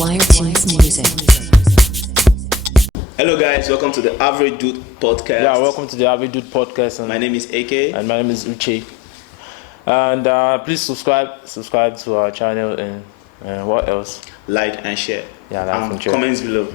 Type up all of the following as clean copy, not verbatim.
Tunes Music. Hello guys, welcome to the Average Dude podcast. Yeah, welcome to the Average Dude podcast. My name is AK. And my name is Uche. And please subscribe to our channel and what else? Like and share. Yeah, like and share. Comments below.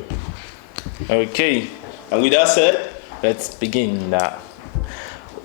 Okay, And with that said, let's begin that.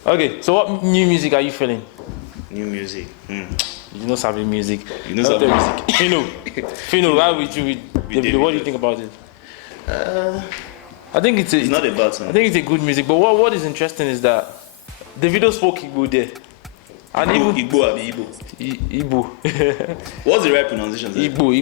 Okay, so what new music are you feeling? new music. You know Sabi music. You know Sabi music. Fino, why would you with Davido? What do you think about it? I think it's not a bad song. I think it's a good music, but what is interesting is that Davido spoke Igbo there. And Igbo abi Igbo. Igbo. What's the right pronunciation? Igbo,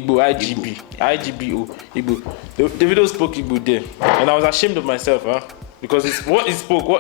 IGBO, Igbo. Davido spoke Igbo there, and I was ashamed of myself, because what he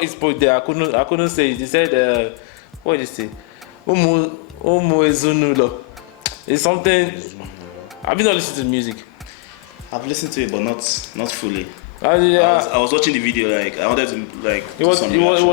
spoke there, I couldn't say it. He said, what did he say? Omo Ezunulo. It's something. Have you not listened to the music? I've listened to it, but not fully. I I was watching the video, like I wanted to like. It was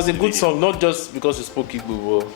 a good song, not just because he spoke Igbo, but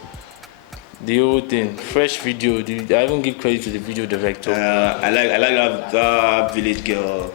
the whole thing. Fresh video. I even give credit to the video director. I like that village girl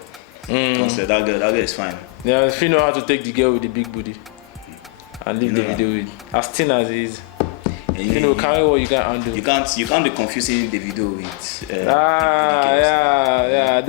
concept. That girl is fine. Yeah, if you know how to take the girl with the big booty and leave the video with as thin as it is. You know, carry what you can handle. You can't be confusing the video with. The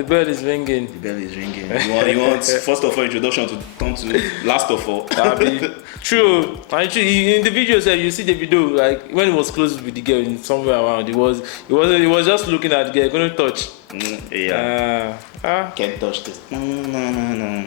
bell is ringing. The bell is ringing. You want first of all introduction to turn to last of all. True. And true. In the video, you see the video like when it was close with the girl in somewhere around. It was just looking at the girl, couldn't touch. Can't touch this. No.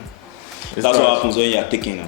That's what happens when you are taking.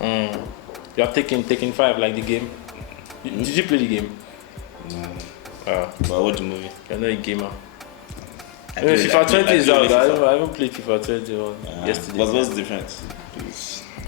You are taking 5 like the game. Did you play the game? No. But I watched the movie. You're not a gamer. FIFA 20 is out. I haven't played FIFA 20 yesterday. What's the difference?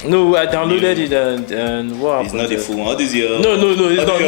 No, I downloaded it and what happened? It's not a full one. What is your? No, it's not.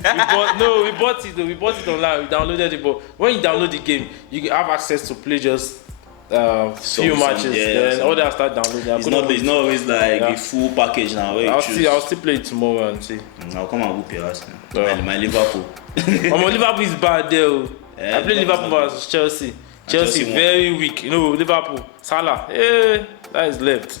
No, we bought it. We bought it online. We downloaded it, but when you download the game, you have access to play just few matches. Then all that start downloading. It's not always like a full package now. I'll still play it tomorrow and see. I'll come and whoop your ass. My Liverpool. Liverpool is bad there. I played Liverpool versus Chelsea. Chelsea very weak. You know, Liverpool, Salah, that is left.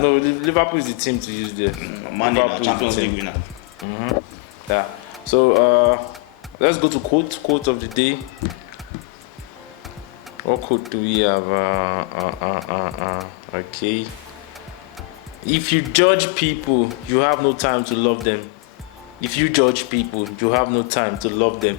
No, Liverpool is the team to use there. Man, Champions League winner. Yeah. So let's go to quote of the day. What quote do we have? Okay. If you judge people, you have no time to love them. If you judge people, you have no time to love them.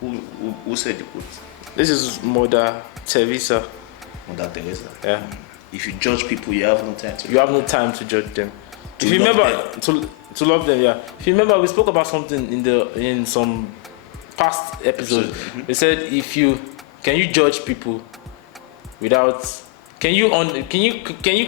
Who said the quote? This is Mother Teresa. Mother Teresa. Yeah. If you judge people, you have no time to. You have no time to judge them. If you remember to love them, yeah. If you remember, we spoke about something in some past episodes. We said can you judge people without? Can you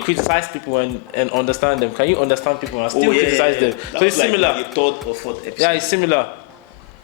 criticize people and understand them? Can you understand people and still criticize them? That so it's like similar. The third or fourth episode. Yeah, it's similar.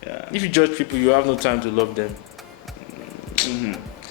Yeah. If you judge people, you have no time to love them.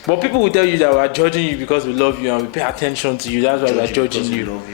But people will tell you that we are judging you because we love you and we pay attention to you. That's why we are judging you. We love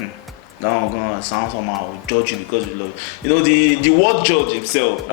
you. Now I'm gonna sound somehow. We judge you because we love you. You know the word judge himself.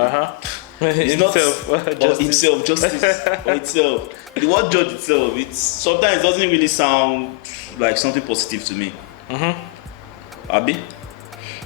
It's not himself, justice or itself. The word judge itself, sometimes it doesn't really sound like something positive to me. Abi?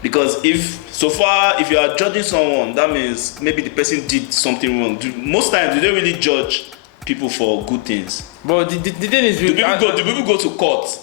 Because if you are judging someone, that means maybe the person did something wrong. Most times we don't really judge people for good things. But the thing is, do people go to court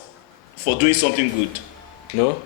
for doing something good? No.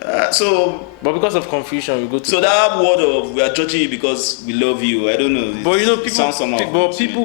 But because of confusion, we go to. So that word of we are judging you because we love you, I don't know. But you know,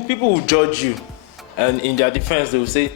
people will judge you, and in their defense, they will say,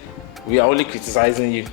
"We are only criticizing you."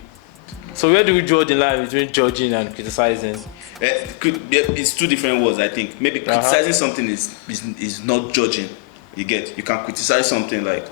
So where do we draw the line between judging and criticizing? It's two different words, I think. Maybe criticizing something is not judging. You can criticize something like,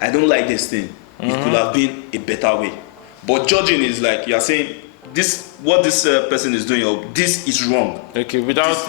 I don't like this thing. It could have been a better way. But judging is like you are saying what this person is doing, or this is wrong. Okay, without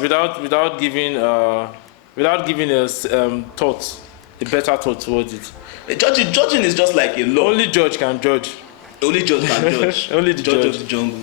giving us thought, a better thought towards it. Judging is just like a law. Only judge can judge. Only judge can judge. Only the judge of the jungle.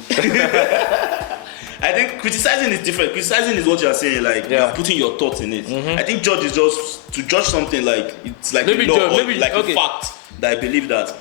I think criticizing is different. Criticizing is what you are saying, like you are putting your thoughts in it. I think judge is just to judge something like it's like maybe a law, or like a fact. that I believe that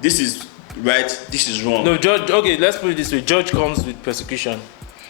this is right, this is wrong. No, judge. Okay, let's put it this way: judge comes with persecution.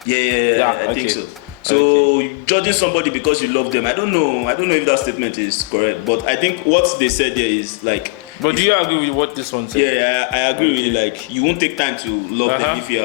Yeah, I think so. So judging somebody because you love them, I don't know if that statement is correct, but I think what they said there is like. But do you agree with what this one said? Yeah, I agree with it. Like you won't take time to love them if you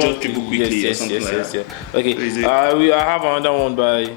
judge people quickly or something like that. Yeah. Okay. I have another one by.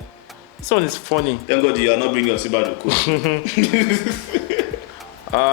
This one is funny. Thank God you are not bringing your Sibado quote.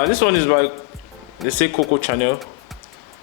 This one is by, they say Coco Chanel.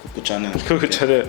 Coco Chanel.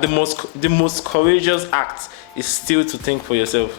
The most courageous act is still to think for yourself.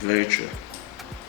Very true.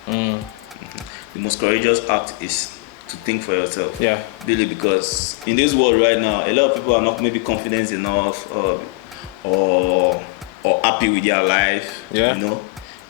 The most courageous act is to think for yourself. Yeah. Really, because in this world right now, a lot of people are not maybe confident enough or happy with their life. Yeah. You know,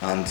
and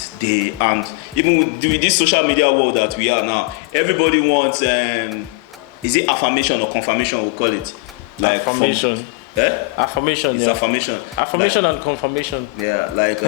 even with this social media world that we are now, everybody wants is it affirmation or confirmation? We'll call it like affirmation. Affirmation. It's affirmation. Affirmation like, and confirmation. Yeah, like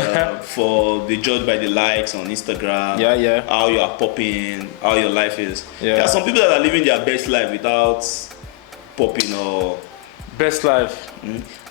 for the judged by the likes on Instagram. Yeah. How you are popping, how your life is. Yeah. There are some people that are living their best life without popping or best life.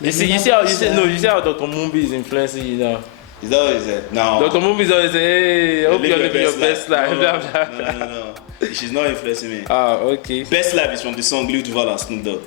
You see how Dr. Mumbi is influencing you now. Is that what he said? No. Dr. Mumbi is always saying, hey, I hope you're living your best life. No. She's not influencing me. Okay. Best life is from the song Lil Duval and Snoop Dogg.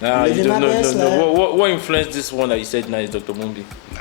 Nah, you don't know. What influenced this one that you said now is Dr. Mumbi? No.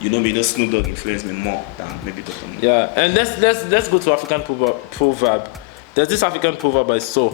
You know me, Snoop Dogg influenced me more than maybe Dr. Mumbi. Yeah, and let's go to African proverb. There's this African proverb I saw.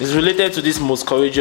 It's related to this most courage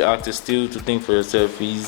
act is still to think for yourself. He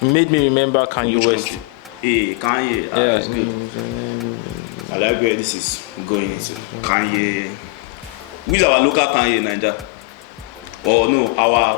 made me remember Kanye West. Hey, Kanye. Yeah, that's good. I like where this is going into. Kanye. Who is our local Kanye in Nigeria? Or no,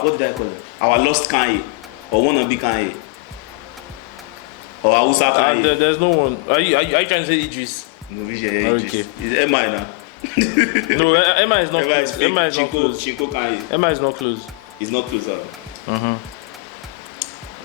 what did I call it? Our lost Kanye. Or wannabe Kanye. Or Hausa Kanye. There's no one. Are you trying to say Idris? No, Idris. Okay. It's MI now. No, Emma is not close. Emma is not close. Chinko Kanye. Emma is not close. It's not close out.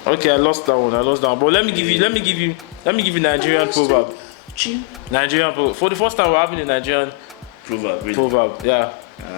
Okay, I lost that one. But let me give you Nigerian proverb. Nigerian proverb. For the first time we're having a Nigerian proverb. Really? Proverb, yeah.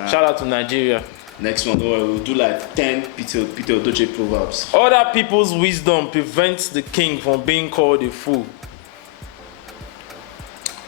Shout out to Nigeria. Next one, we'll do like 10 Peter Odoche proverbs. Other people's wisdom prevents the king from being called a fool.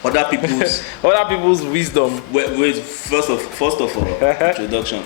Other people's wisdom. Wait, first of all, introduction.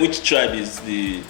Which tribe is the?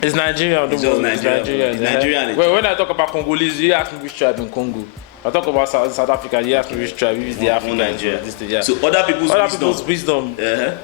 It's Nigerian. It's just Nigeria. It's Nigerian. Well, when I talk about Congolese, you ask me which tribe in Congo. I talk about South Africa, you ask me which tribe is the African Nigeria. Yeah. So other people's wisdom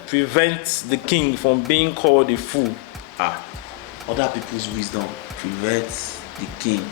prevents the king from being called a fool. Other people's wisdom prevents the king.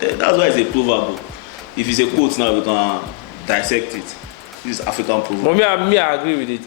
That's why it's a proverb. If it's a quote now, we can dissect it. This is African proverb. But me, I agree with it.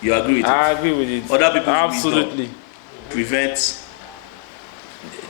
You agree with it? I agree with it. Other people's absolutely wisdom prevents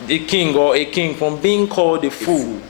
the king or a king from being called a fool.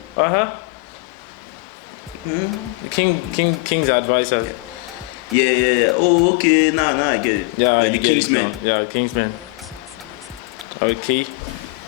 The king's advisor. Yeah. Oh, okay. Now I get it. Yeah, like the Kingsman. Yeah, Kingsman. Okay.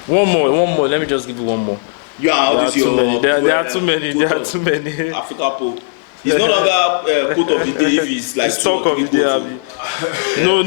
One more. Let me just give you one more. There are too many. Africa Pope. It's no longer quote of the day if it's like talk of the day. No,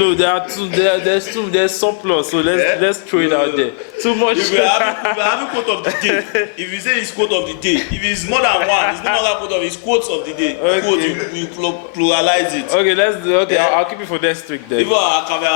there's surplus, so let's throw it out there. Too much. If we're having quote of the day, if you say it's quote of the day, if it's more than one, it's no longer quote of, it's quotes of the day. Okay. Quote, you pluralize it. Okay, I'll keep it for next week then. Even our camera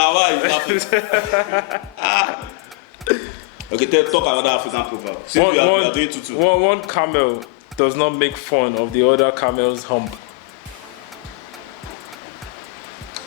is laughing. Okay, talk another African proverb. Since we are doing tutu. One camel does not make fun of the other camel's hump.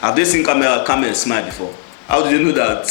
Have they seen camel smile before? How do you know that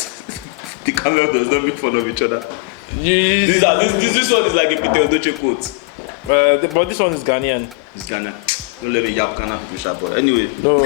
the camel does not make fun of each other? This one is like a Peter Odoche quote. But this one is Ghanaian. It's Ghana. Don't let me yap Ghana people sharp, but anyway. No.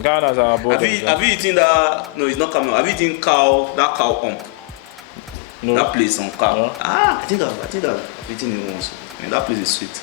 Ghana's our border. Have you eaten that? No, it's not camel. Have you eaten that cow hump? No. That place on cow. No. I think I've eaten it once. And that place is sweet.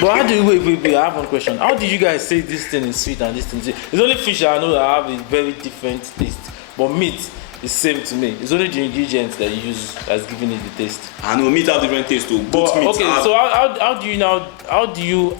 But how do you wait? I have one question. How did you guys say this thing is sweet and this thing is sweet? It's only fish I know that have a very different taste. But meat is same to me. It's only the ingredients that you use that's giving it the taste. I know meat have different taste too. But okay, so how do you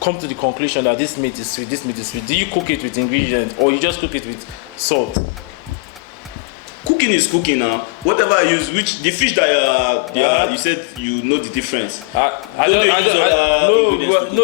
come to the conclusion that this meat is sweet, this meat is sweet? Do you cook it with ingredients or you just cook it with salt? Cooking is cooking now. Whatever I use, which the fish that you said you know the difference. No,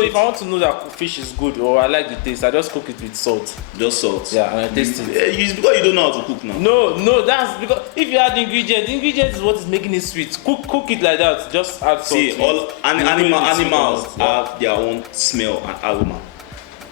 if I want to know that fish is good or I like the taste, I just cook it with salt. Just salt. Yeah, and I taste it. It's because you don't know how to cook now. No, that's because if you add the ingredients is what is making it sweet. Cook it like that. Just add salt. See, all animals have their own smell and aroma.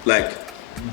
Like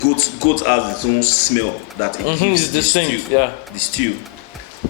goat has its own smell that it gives the stew. Yeah. The stew.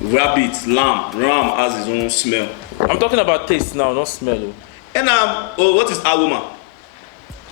Ram has its own smell. I'm talking about taste now, not smell. And what is aroma?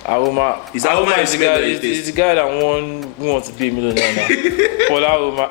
Aroma is the guy that wants to be a millionaire now. Paul Aroma.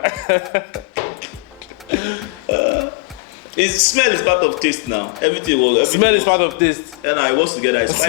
Smell is part of taste now. Everything smell is part of taste. And it works together. It's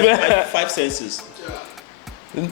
five senses. You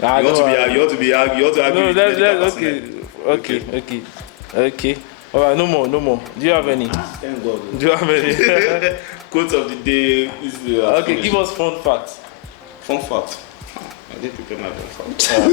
want to be arguing. No, okay. All right, no more. Do you have any? Thank God. Do you have any? Quote of the day is okay, give us fun facts. Fun fact. I didn't prepare my fun fact.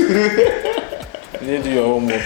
You didn't do your homework.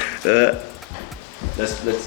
Let's do it.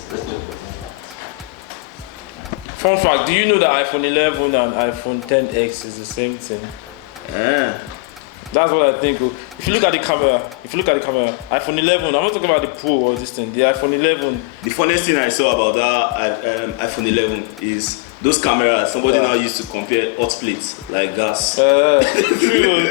Fun fact, do you know that iPhone 11 and iPhone 10X is the same thing? That's what I think. If you look at the camera, iPhone 11, I'm not talking about the Pro or this thing, the iPhone 11. The funniest thing I saw about that iPhone 11 is those cameras, somebody now used to compare hot plates like gas. True.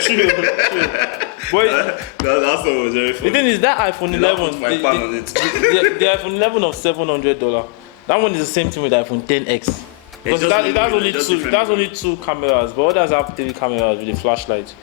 But that was very funny. The thing is that iPhone 11, the iPhone 11 of $700, that one is the same thing with iPhone 10X. Because it has only two cameras, but others have 3 cameras with a flashlight.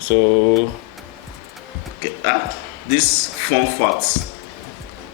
So, okay, this fun fact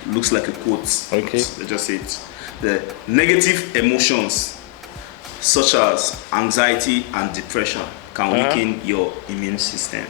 looks like a quote. Okay. Let's just say it. The negative emotions such as anxiety and depression can weaken your immune system.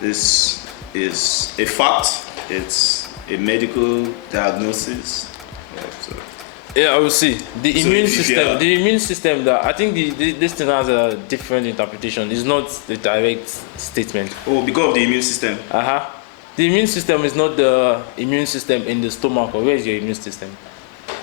This is a fact. It's a medical diagnosis. Yeah, I will see. The immune system that I think this thing has a different interpretation. It's not the direct statement. Oh, because of the immune system. The immune system is not the immune system in the stomach. Or where is your immune system?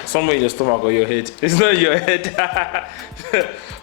Somewhere in your stomach or your head. It's not your head.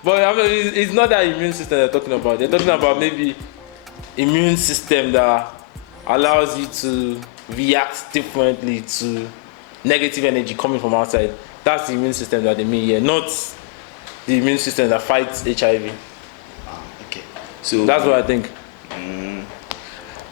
But I mean, it's not that immune system they're talking about. They're talking about maybe immune system that allows you to react differently to negative energy coming from outside. That's the immune system that they mean here, not the immune system that fights HIV. Okay. So that's what I think.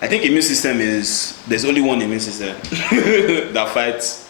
I think immune system is there's only one immune system that fights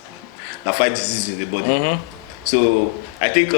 disease in the body. So I think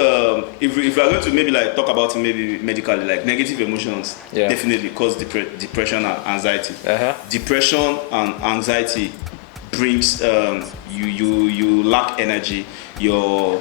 if we are going to maybe like talk about it maybe medically, like negative emotions definitely cause depression and anxiety. Depression and anxiety brings you lack energy. You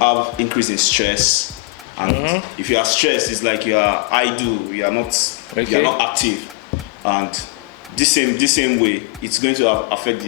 have increase in stress, and if you are stressed, it's like you are idle. You are not active, and this same way it's going to affect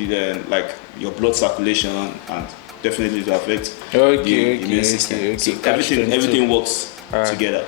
like your blood circulation and definitely to affect the immune system. So everything works together.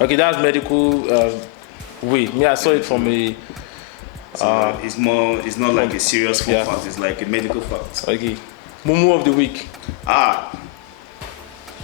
Okay, that's medical way. Me, I saw it from a. So it's not like a serious fun fact. It's like a medical fact. Okay. Mumu of the week.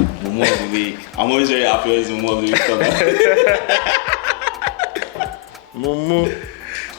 Mumu of the week. I'm always very happy when it's Mumu of the week. Mumu.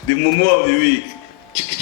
The Mumu of the week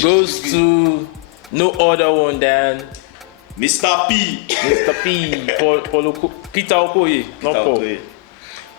goes to no other one than Mr. P. Peter Okoye, not Paul.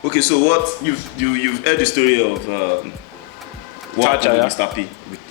Okay, so what you've heard the story of what happened with Mr. P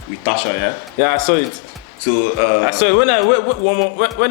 with Tasha, yeah? Yeah, I saw it. So I saw it when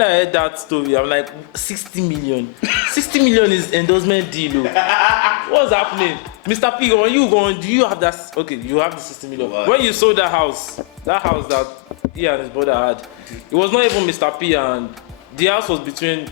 I heard that story, I'm like 60 million. 60 million is endorsement deal. What's happening? Mr. P, do you have that? Okay, you have the 60 million. What? When you sold that house that he and his brother had, it was not even Mr. P, and the house was between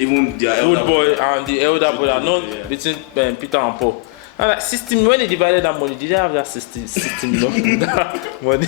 even the Wood Boy and the elder brother, not between Peter and Paul. And like 60, when they divided that money, did they have that 60 million money?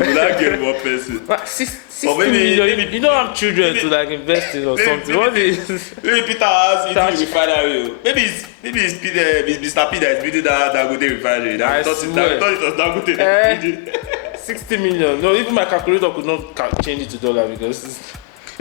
Will that give one person? Like 60 Or maybe- million. maybe- You don't have children to like invest in or something. What is? Maybe Peter has eating refinery. Maybe it's Mr. P that is building that Dangote refinery. I I thought swear. it was Dangote. 60 million. No, even my calculator could not change it to dollar because.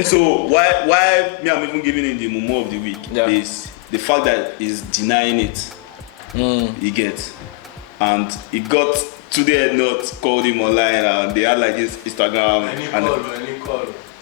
So why me I'm even giving him the Momo of the week is the fact that he's denying it. He gets, and he got today not called him online and they had like his Instagram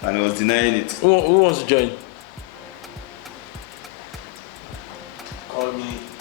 and he was denying it. Who wants to join?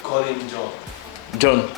Call him John. John.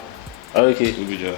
Okay. Who be John?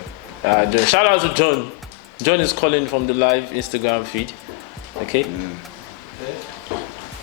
John. Shout out to John. John is calling from the live Instagram feed. Okay.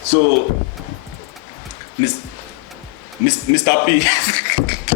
So, Mr. P.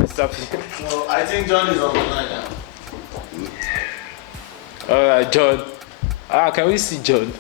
Mr. P. So I think John is on the line now. Alright, John. Can we see John?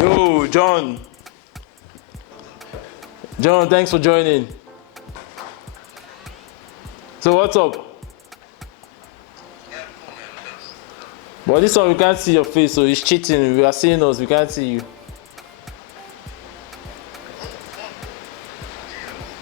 Yo, John. John, thanks for joining. So what's up? But this one we can't see your face, so he's cheating. We are seeing us, we can't see you.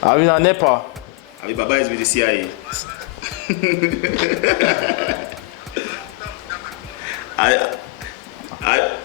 Are we in Nepal? I mean, Baba is with the CIA.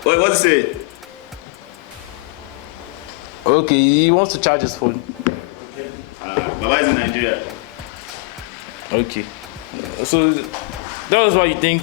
What is it? Okay, he wants to charge his phone. Baba is in Nigeria. Okay. So tell us why you think.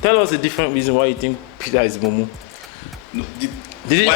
Tell us a different reason why you think Peter is Momo. No, Did it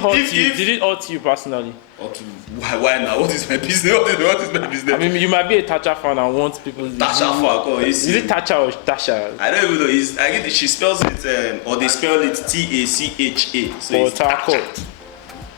hurt you? if- Did it hurt you personally? Why now? What is my business? What is my business? I mean, you might be a Thatcher fan and want people. Tasha Falcon. Is it Thatcher or Tasha? I don't even know. I get it. She spells it, or they spell it Tacha. So Or it's Tarkot?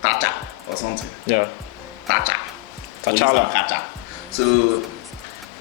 Tacha or something. Yeah. Tacha. T'Challa. Tacha. So,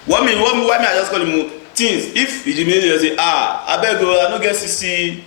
why me? I just call him things. If the Jimmy say, I beg you, I don't get 60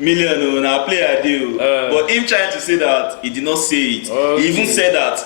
million, I play a deal. But him trying to say that, he did not say it. Okay. He even said that,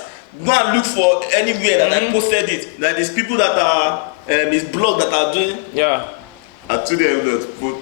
go and look for anywhere that I posted it. That there's people that are, his blog that are doing. Yeah. I told them that, but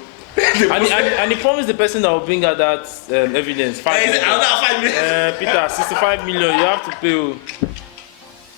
And he promised the person that will bring out that evidence. 5 million. Another 5 million. Peter, 65 million. You have to pay.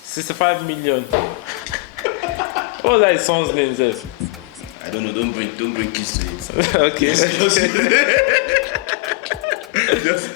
65 million. What was that his son's name, Zef? I don't know. Don't bring kids to it. Okay. just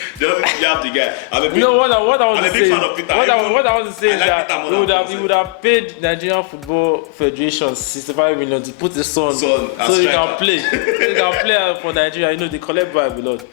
yap the guy. You know what I want I'm to a big say? fan of Peter. What I want to say is I like that Peter more than he would have paid Nigerian Football Federation 65 million to put his son as so he striker. can play. So he can play for Nigeria. You know they collect bribe a lot.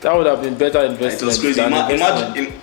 That would have been better investment. It was crazy. than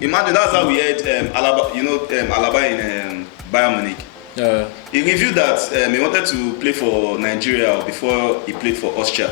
Imagine that's how we had Alaba. You know Alaba in Bayern Munich. Yeah. He revealed that he wanted to play for Nigeria before he played for Austria.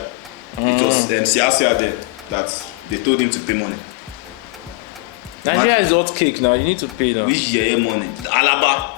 It was Siasia there that they told him to pay money. Nigeria is hot cake now. You need to pay now. Which year money? Alaba.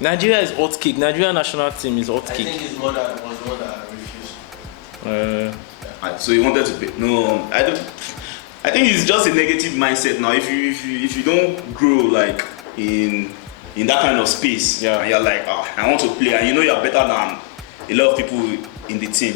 Nigeria is hot cake. Nigeria national team is hot I cake. think his mother was the one that refused. So he wanted to pay. No, I don't. I think it's just a negative mindset now. If you don't grow like in that kind of space, and you're like, I want to play, and you know you're better than a lot of people in the team.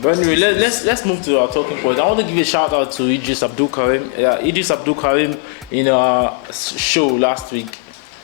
But anyway, let's move to our talking point. I want to give a shout out to Idris Abdul Karim. Idris Abdul Karim in our show last week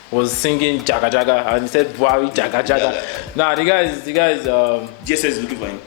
was singing Jaga Jaga and he said Buhari Jaga Jaga. Nah, the guys GSS is looking for him.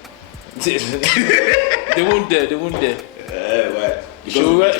they won't dare. Why? Showware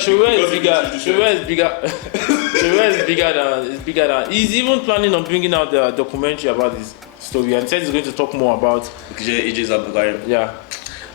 is bigger than. He's even planning on bringing out the documentary about his story and says he's going to talk more about. Idris Abdul Karim. Yeah.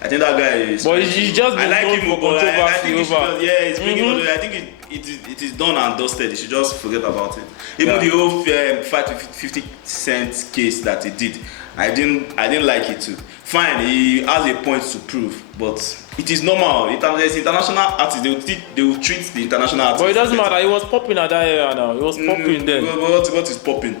I think that guy is. But he's just been known for controversy over. It's bringing. I think it is done and dusted. You should just forget about it. Even the whole 50 Cent case that he did, I didn't like it too. Fine, he has a point to prove, but it is normal. There's international artists. They will treat the international artists. But it doesn't matter. He was popping at that area now. He was popping then. What is popping?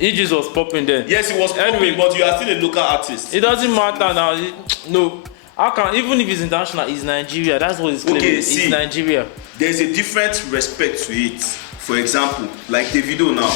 Idris was popping then. Yes, he was popping, but you are still a local artist. It doesn't matter now. No. How can, even if it's international, it's Nigeria. That's what it's claiming. Okay, see, it's Nigeria. There's a different respect to it. for example, like Davido now,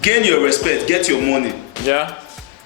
gain your respect, get your money. Yeah.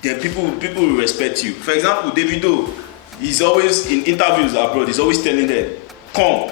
Then people will respect you. For example, Davido is always in interviews abroad. He's always telling them, "Come,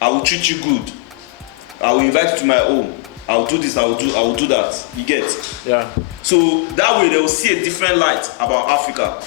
I will treat you good. I will invite you to my home. I will do this. I will do that." You get? Yeah. So that way they will see a different light about Africa.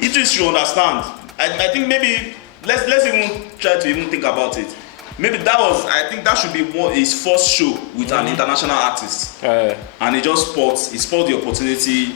Idris should understand. I think maybe let's even try to even think about it. Maybe I think that should be his first show with an international artist. And he just spot the opportunity.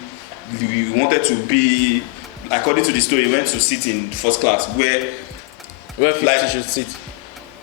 He wanted to be, according to the story, he went to sit in first class where 50 should sit.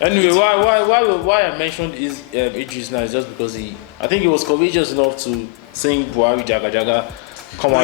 Anyway, why I mentioned Idris now is just because I think he was courageous enough to sing Buhari Jaga Jaga.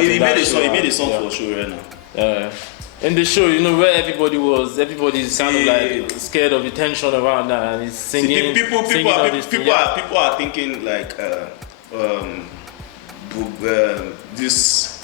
He made a song for sure right now. In the show, where everybody's kind of like scared of the tension around that, and he's singing. People are thinking like this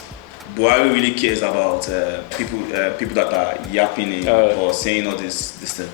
Buhari really cares about people that are yapping or saying all this thing.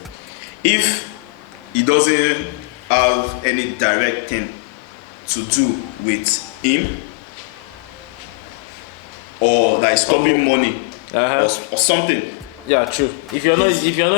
If he doesn't have any direct thing to do with him, or that is stopping money or something. Yeah, true. If you're not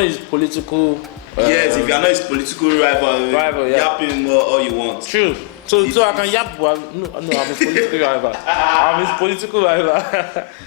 his political. Yes, if you're not his political rival, yapping all you want. True. So I can yap. No, I'm his political rival. I'm his political rival.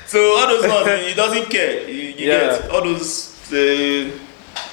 So all those ones, he doesn't care. You get all those.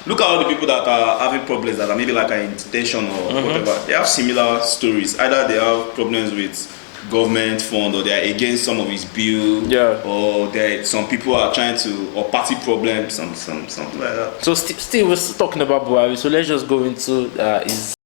Look at all the people that are having problems that are maybe like an detention or whatever. They have similar stories. Either they have problems with government fund, or they are against some of his bill, or some people are trying to, or party problems, something like that. So still we're still talking about Buhari. So let's just go into his